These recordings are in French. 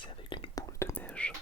commencer avec une boule de neige.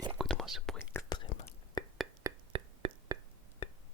Et écoute-moi ce bruit extrêmement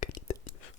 qualitatif.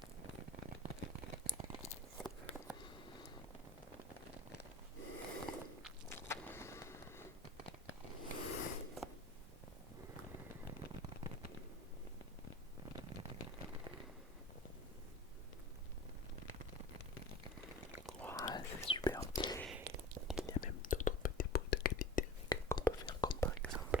Ouah, c'est super. Il y a même d'autres petits bruits de qualité qu'on peut faire, comme par exemple,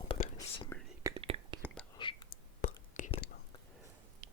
on peut même simuler quelqu'un qui marche tranquillement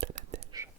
dans la neige.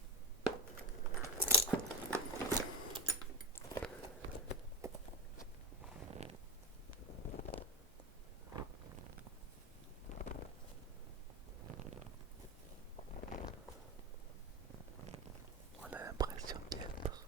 On a l'impression d'y être.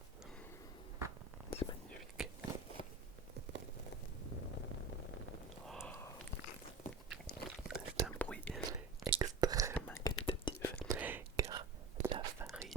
C'est magnifique. C'est un bruit extrêmement qualitatif car la farine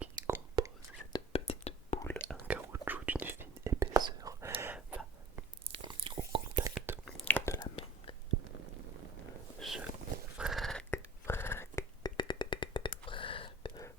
qui compose cette petite boule en caoutchouc d'une fine épaisseur va au contact de la main se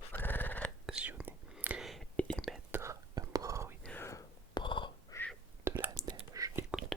fractionner et émettre un bruit proche de la neige. Écoute,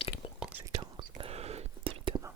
qui a pour conséquence évidemment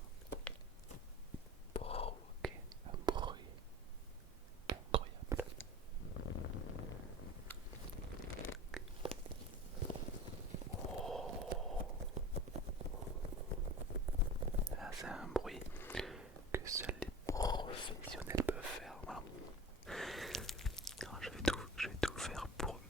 provoquer un bruit incroyable. Là, c'est un bruit que seuls les professionnels peuvent faire. Voilà. Alors, je vais tout faire pour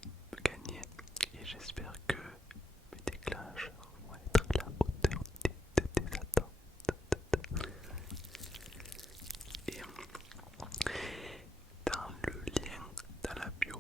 gagner et j'espère que mes déclencheurs vont être à la hauteur de tes attentes. Et dans le lien, dans la bio,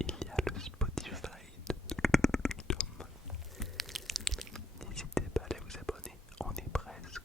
il y a le Spotify de Tom. N'hésitez pas à aller vous abonner, on est presque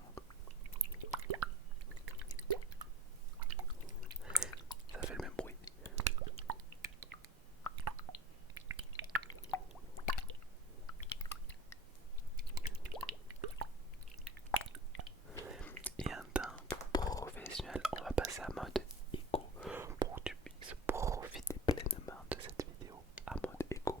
professionnel, on va passer à mode éco pour que tu puisses profiter pleinement de cette vidéo à mode éco.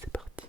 C'est parti.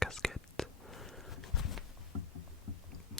casquette.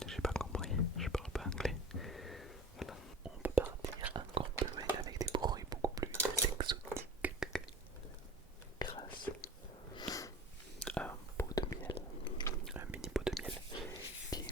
J'ai pas compris, je parle pas anglais. Voilà. On peut partir encore plus loin avec des bruits beaucoup plus exotiques grâce à un pot de miel, un mini pot de miel qui,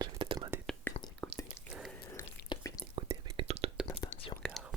je vais te demander de bien écouter avec toute ton attention car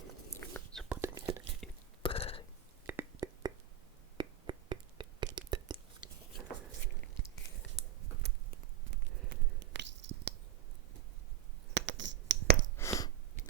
ce pot de miel est très qualitatif.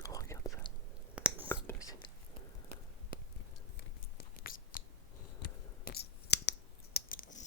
Oh, regarde ça, comme ceci.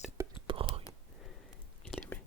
Des petits bruits qu'il émet.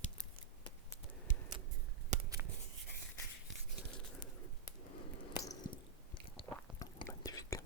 Magnifique.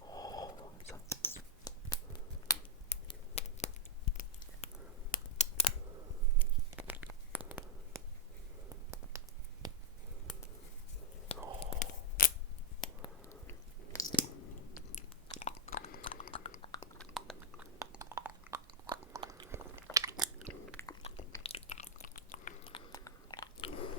Oh, ça.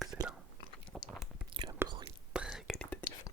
Excellent. Un bruit très qualitatif.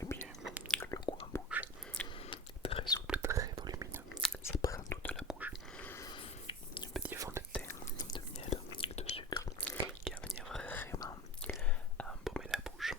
Et puis le goût en bouche est très souple, très volumineux. Ça prend toute la bouche. Un petit fond de thé, de miel, de sucre qui va venir vraiment embaumer la bouche,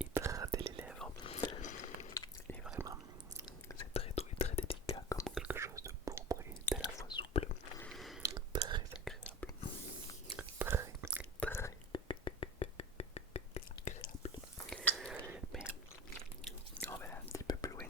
hydrater les lèvres. Et vraiment, c'est très doux et très délicat comme quelque chose de pourpre et à la fois souple. Très agréable. Très agréable. Mais on va aller un petit peu plus loin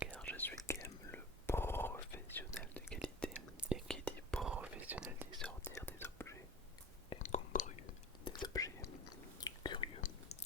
car je suis quand même le professionnel de qualité. Et qui dit professionnel dit sortir des objets incongrus, des objets curieux,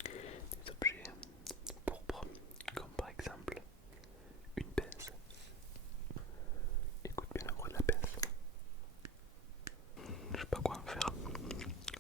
des objets pourpres, comme par exemple une pince. Écoute bien le bruit de la pince. Je sais pas quoi en faire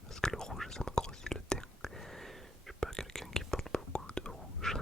parce que le rouge ça me grossit le teint. Je suis pas quelqu'un qui porte beaucoup de rouge.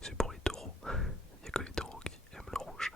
C'est pour les taureaux. Il n'y a que les taureaux qui aiment le rouge.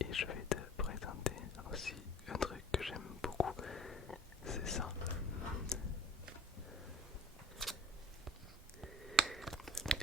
Et je vais te présenter aussi un truc que j'aime beaucoup. C'est ça.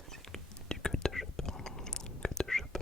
C'est du Ketchup. Ketchup.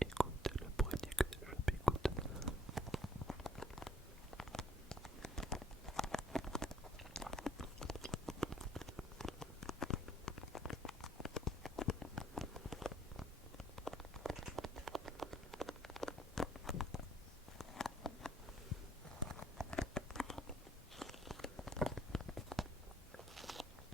Écoute le bruit du Ketchup, écoute.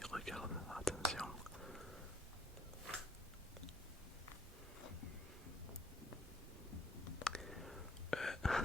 Et regarde, attention.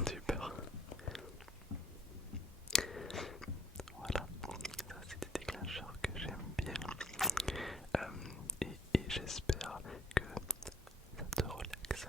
Super. Voilà, ça c'est des déclencheurs que j'aime bien. Et j'espère que ça te relaxe.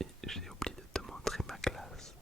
Et j'ai oublié de te montrer ma glace.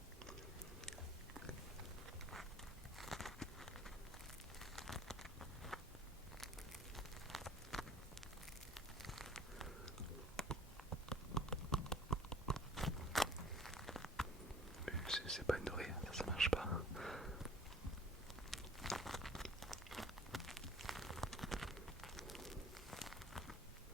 C'est pas une oreille, ça marche pas.